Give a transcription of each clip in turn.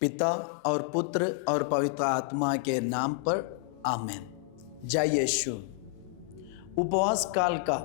पिता और पुत्र और पवित्र आत्मा के नाम पर आमीन। जय यीशु। उपवास काल का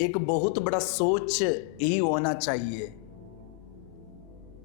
एक बहुत बड़ा सोच ही होना चाहिए,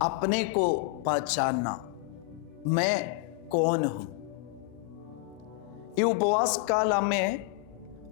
अपने को पहचानना, मैं कौन हूं। ये उपवास काल हमें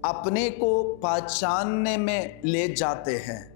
अपने को पहचानने में ले जाते हैं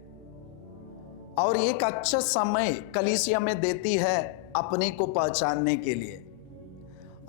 और एक अच्छा समय कलीसिया में देती है अपने को पहचानने के लिए।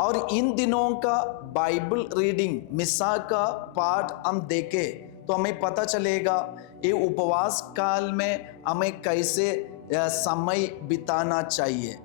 और इन दिनों का बाइबल रीडिंग मिसा का पाठ हम देखें तो हमें पता चलेगा ये उपवास काल में हमें कैसे समय बिताना चाहिए।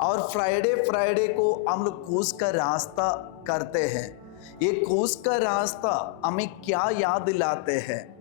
और फ्राइडे को हम लोग क्रूस का रास्ता करते हैं। ये क्रूस का रास्ता हमें क्या याद दिलाते हैं?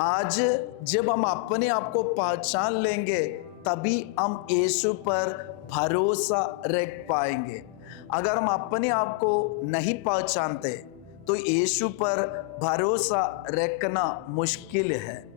आज जब हम अपने आप को पहचान लेंगे तभी हम यीशु पर भरोसा रख पाएंगे। अगर हम अपने आप को नहीं पहचानते तो यीशु पर भरोसा रखना मुश्किल है।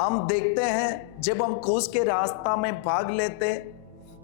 हम देखते हैं जब हम क्रूस के रास्ता में भाग लेते,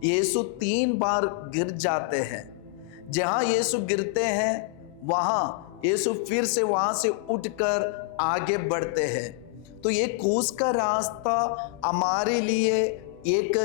यीशु 3 बार गिर जाते हैं। जहां यीशु गिरते हैं वहां यीशु फिर से वहां से उठकर आगे बढ़ते हैं। तो ये क्रूस का रास्ता हमारे लिए एक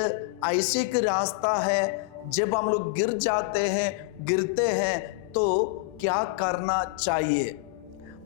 ऐसे का रास्ता है, जब हम लोग गिर जाते हैं, गिरते हैं तो क्या करना चाहिए।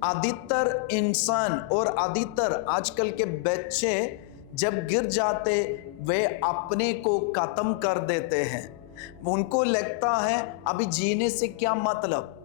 अधिकतर इंसान और अधिकतर आजकल के बच्चे जब गिर जाते वे अपने को खत्म कर देते हैं। उनको लगता है अभी जीने से क्या मतलब।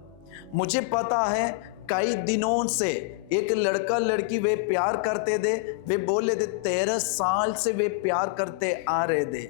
मुझे पता है कई दिनों से एक लड़का लड़की वे प्यार करते थे, वे बोले थे 13 साल से वे प्यार करते आ रहे थे।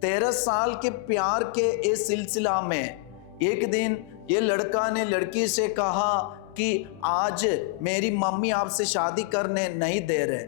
13 साल के प्यार के इस सिलसिला में एक दिन ये लड़का ने लड़की से कहा कि आज मेरी मम्मी आपसे शादी करने नहीं दे रहे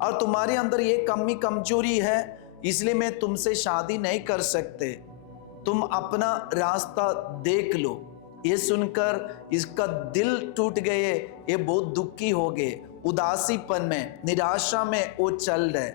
और तुम्हारे अंदर ये कमी कमजोरी है, इसलिए मैं तुमसे शादी नहीं कर सकते, तुम अपना रास्ता देख लो। ये सुनकर इसका दिल टूट गए, ये बहुत दुखी हो गए, उदासीपन में, निराशा में वो चल रहे।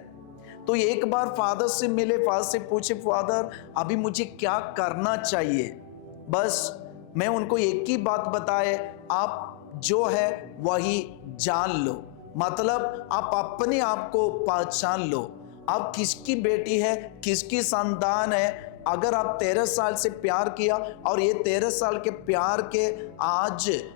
तो एक बार फादर से मिले, फादर से पूछे फादर अभी मुझे क्या करना चाहिए। बस मैं उनको एक ही बात बताए, आप जो है वही जान लो, मतलब आप अपने आप को पहचान लो। आप किसकी बेटी है, किसकी संतान है। अगर आप 13 साल से प्यार किया और ये 13 साल के प्यार के आज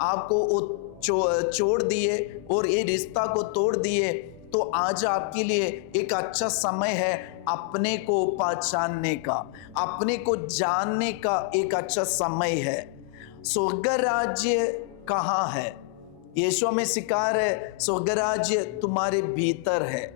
आपको छोड़ दिए और ये रिश्ता को तोड़ दिए, तो आज आपके लिए एक अच्छा समय है अपने को पहचानने का, अपने को जानने का एक अच्छा समय है। स्वर्ग राज्य कहाँ है? यीशु में सिखा रहे स्वर्ग राज्य तुम्हारे भीतर है।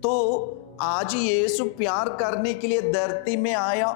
तो आज यीशु प्यार करने के लिए धरती में आया।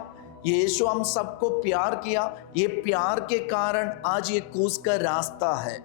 यीशु हम सबको प्यार किया, ये प्यार के कारण आज ये क्रूस का रास्ता है।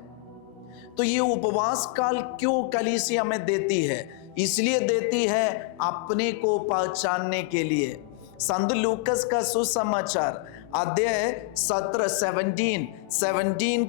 तो ये उपवास काल क्यों कलीसिया में देती है? इसलिए देती है अपने को पहचानने के लिए। संत लूकस का सुसमाचार अध्याय 17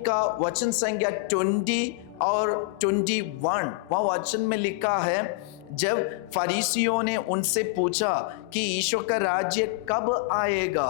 का वचन संख्या 20 और 21, वह वचन में लिखा है, जब फरीसियों ने उनसे पूछा कि ईश्वर का राज्य कब आएगा,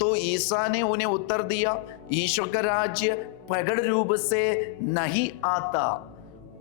तो ईसा ने उन्हें उत्तर दिया, ईश्वर का राज्य प्रकट रूप से नहीं आता।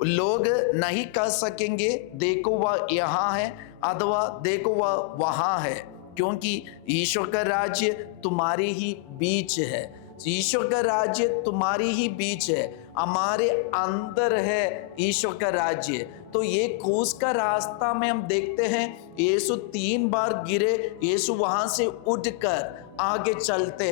लोग नहीं कह सकेंगे देखो वह यहाँ है अथवा देखो वह वहाँ है, क्योंकि ईश्वर का राज्य तुम्हारे ही बीच है। ईश्वर का राज्य तुम्हारी ही बीच है, हमारे अंदर है ईश्वर का राज्य। तो ये क्रूस का रास्ता में हम देखते हैं यीशु 3 बार गिरे, यीशु वहां से उठकर आगे चलते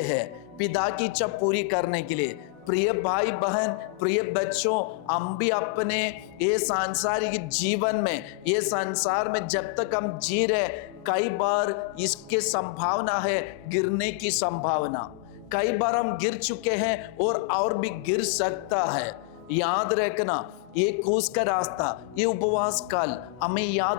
हैं पिता की इच्छा पूरी करने के लिए। प्रिय भाई बहन, प्रिय बच्चों, हम भी अपने ये सांसारिक जीवन में, ये संसार में जब तक हम जी रहे, कई बार इसके संभावना है गिरने की संभावना। कई बार हम गिर चुके हैं और भी गिर सकता है। याद रखना ये क्रूस का रास्ता, ये उपवास काल हमें याद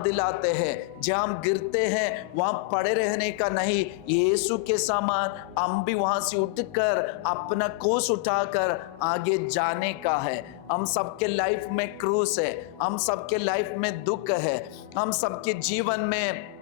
दिलाते हैं, जहां हम गिरते हैं वहां पड़े रहने का नहीं, यीशु के समान हम भी वहां से उठकर अपना क्रूस उठाकर आगे जाने का है। हम सबके लाइफ में क्रूस है, हम सबके लाइफ में दुख है, हम सबके जीवन में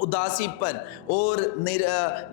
उदासीपन और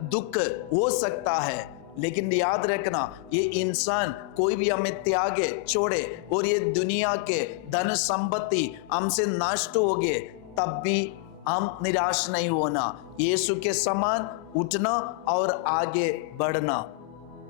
दुख हो सकता है, लेकिन याद रखना ये इंसान कोई भी हमें त्यागे छोड़े और ये दुनिया के धन संपत्ति हमसे नष्ट हो गए, तब भी हम निराश नहीं होना, यीशु के समान उठना और आगे बढ़ना।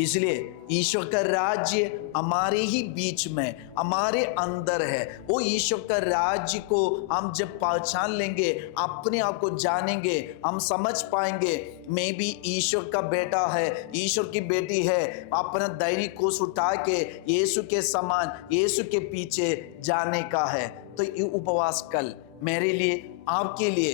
इसलिए ईश्वर का राज्य हमारे ही बीच में, हमारे अंदर है। वो ईश्वर का राज्य को हम जब पहचान लेंगे, अपने आप को जानेंगे, हम समझ पाएंगे मैं भी ईश्वर का बेटा है, ईश्वर की बेटी है। अपना दैनिक क्रूस उठा के यीशु के समान, यीशु के पीछे जाने का है। तो ये उपवास कल मेरे लिए, आपके लिए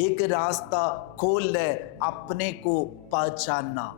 एक रास्ता खोल दे, अपने को पहचानना।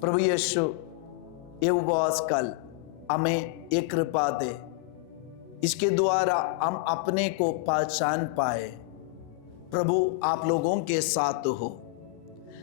प्रभु यीशु ये उपवास कल हमें एक कृपा दे, इसके द्वारा हम अपने को पहचान पाए। प्रभु आप लोगों के साथ हो।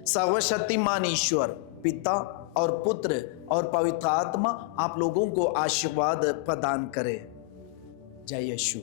सर्वशक्तिमान ईश्वर पिता और पुत्र और पवित्र आत्मा आप लोगों को आशीर्वाद प्रदान करे। जय यीशु।